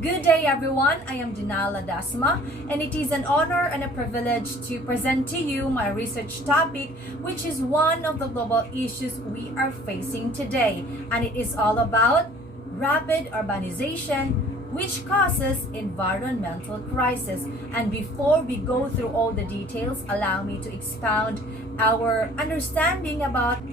Good day everyone, I am Dinala Dasma and it is an honor and a privilege to present to you my research topic, which is one of the global issues we are facing today, and it is all about rapid urbanization which causes environmental crisis. And before we go through all the details, allow me to expound our understanding about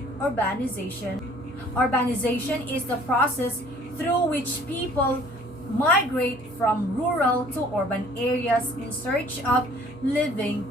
urbanization. Urbanization is the process through which people migrate from rural to urban areas in search of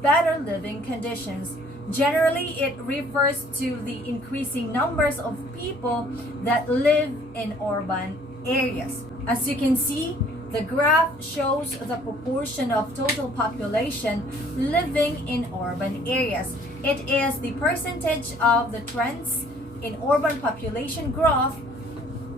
better living conditions. Generally, it refers to the increasing numbers of people that live in urban areas. As you can see, the graph shows the proportion of total population living in urban areas. It is the percentage of the trends in urban population growth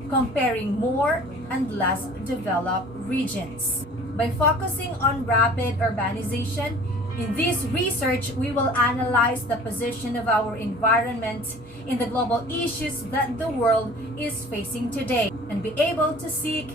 comparing more and less developed regions. By focusing on rapid urbanization, in this research, we will analyze the position of our environment in the global issues that the world is facing today and be able to seek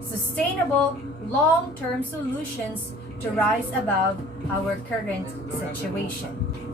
sustainable, long-term solutions to rise above our current situation.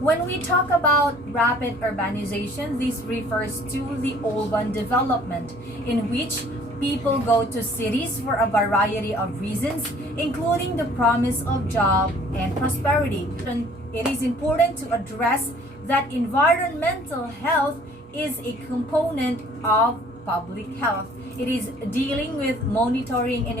When we talk about rapid urbanization, this refers to the urban development in which people go to cities for a variety of reasons, including the promise of job and prosperity. And it is important to address that environmental health is a component of public health. It is dealing with monitoring and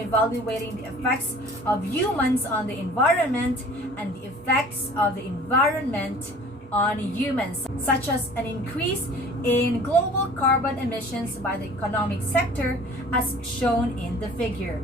evaluating the effects of humans on the environment and the effects of the environment on humans, such as an increase in global carbon emissions by the economic sector as shown in the figure.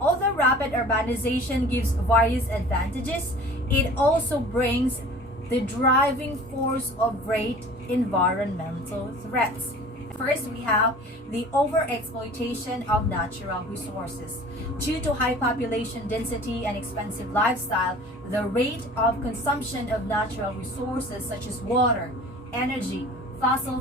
Although rapid urbanization gives various advantages, it also brings the driving force of great environmental threats. First, we have the overexploitation of natural resources. Due to high population density and expensive lifestyle, the rate of consumption of natural resources such as water, energy, fossil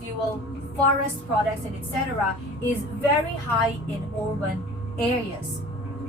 fuel, forest products, and etc. is very high in urban areas.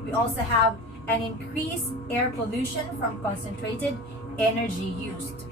We also have an increased air pollution from concentrated energy used.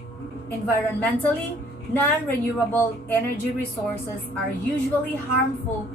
Environmentally, non-renewable energy resources are usually harmful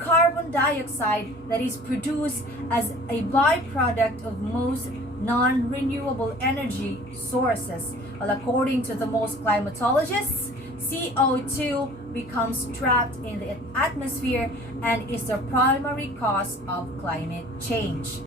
carbon dioxide that is produced as a byproduct of most non-renewable energy sources. Well, according to the most climatologists, CO2 becomes trapped in the atmosphere and is the primary cause of climate change.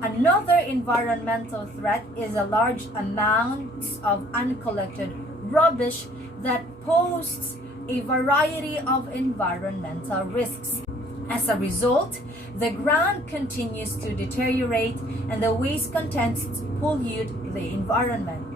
Another environmental threat is a large amounts of uncollected rubbish that poses a variety of environmental risks. As a result, the ground continues to deteriorate and the waste contents pollute the environment.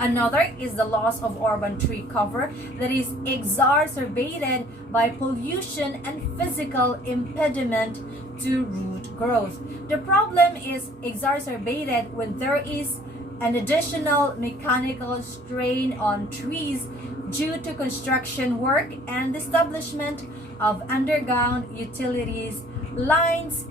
Another is the loss of urban tree cover that is exacerbated by pollution and physical impediment to root growth. The problem is exacerbated when there is an additional mechanical strain on trees due to construction work and establishment of underground utilities lines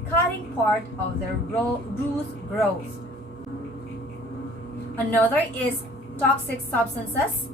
cutting part of their root growth. Another is toxic substances,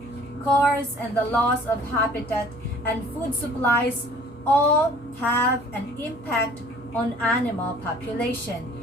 cars, and the loss of habitat and food supplies all have an impact on animal population,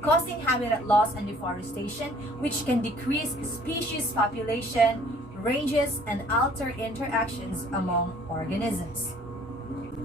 causing habitat loss and deforestation, which can decrease species population ranges and alter interactions among organisms.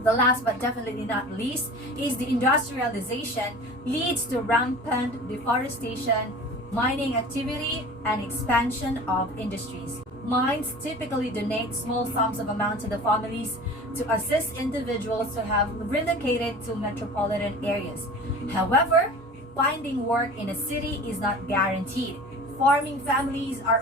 The last but definitely not least is the industrialization leads to rampant deforestation, mining activity, and expansion of industries. Mines typically donate small sums of amount to the families to assist individuals who have relocated to metropolitan areas. However, finding work in a city is not guaranteed. Farming families are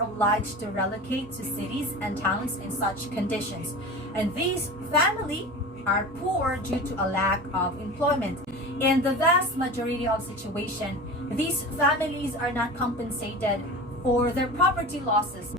obliged to relocate to cities and towns in such conditions, and these families are poor due to a lack of employment. In the vast majority of situations, these families are not compensated for their property losses.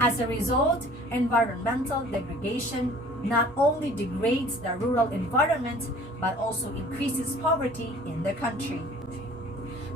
As a result, environmental degradation not only degrades the rural environment but also increases poverty in the country.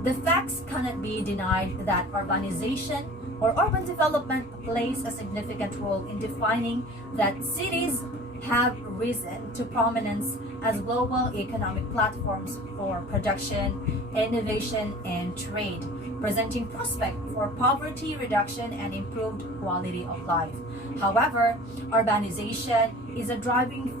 The facts cannot be denied that urbanization or urban development plays a significant role in defining that cities have risen to prominence as global economic platforms for production, innovation, and trade, presenting prospect for poverty reduction and improved quality of life. However, urbanization is a driving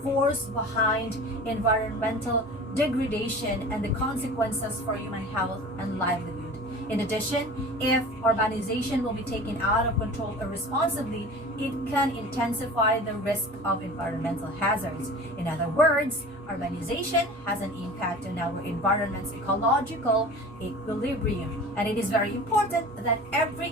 force behind environmental degradation and the consequences for human health and livelihood. In addition, if urbanization will be taken out of control irresponsibly, it can intensify the risk of environmental hazards. In other words, urbanization has an impact on our environment's ecological equilibrium. And it is very important that every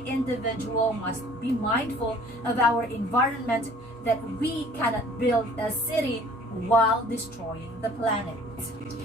individual must be mindful of our environment, that we cannot build a city while destroying the planet.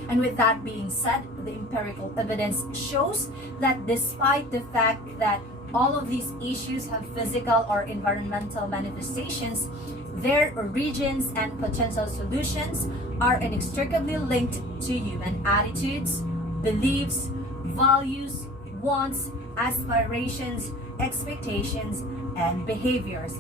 And with that being said, the empirical evidence shows that despite the fact that all of these issues have physical or environmental manifestations, their origins and potential solutions are inextricably linked to human attitudes, beliefs, values, wants, aspirations, expectations, and behaviors.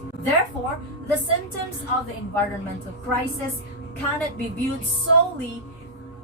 Therefore, the symptoms of the environmental crisis cannot be viewed solely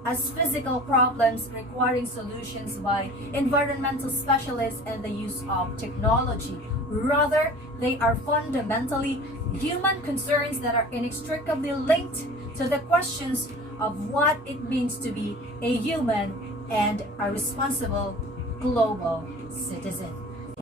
as physical problems requiring solutions by environmental specialists and the use of technology. Rather, they are fundamentally human concerns that are inextricably linked to the questions of what it means to be a human and a responsible global citizen.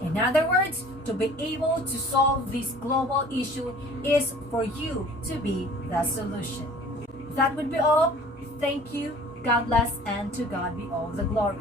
In other words, to be able to solve this global issue is for you to be the solution. That would be all. Thank you. God bless, and to God be all the glory.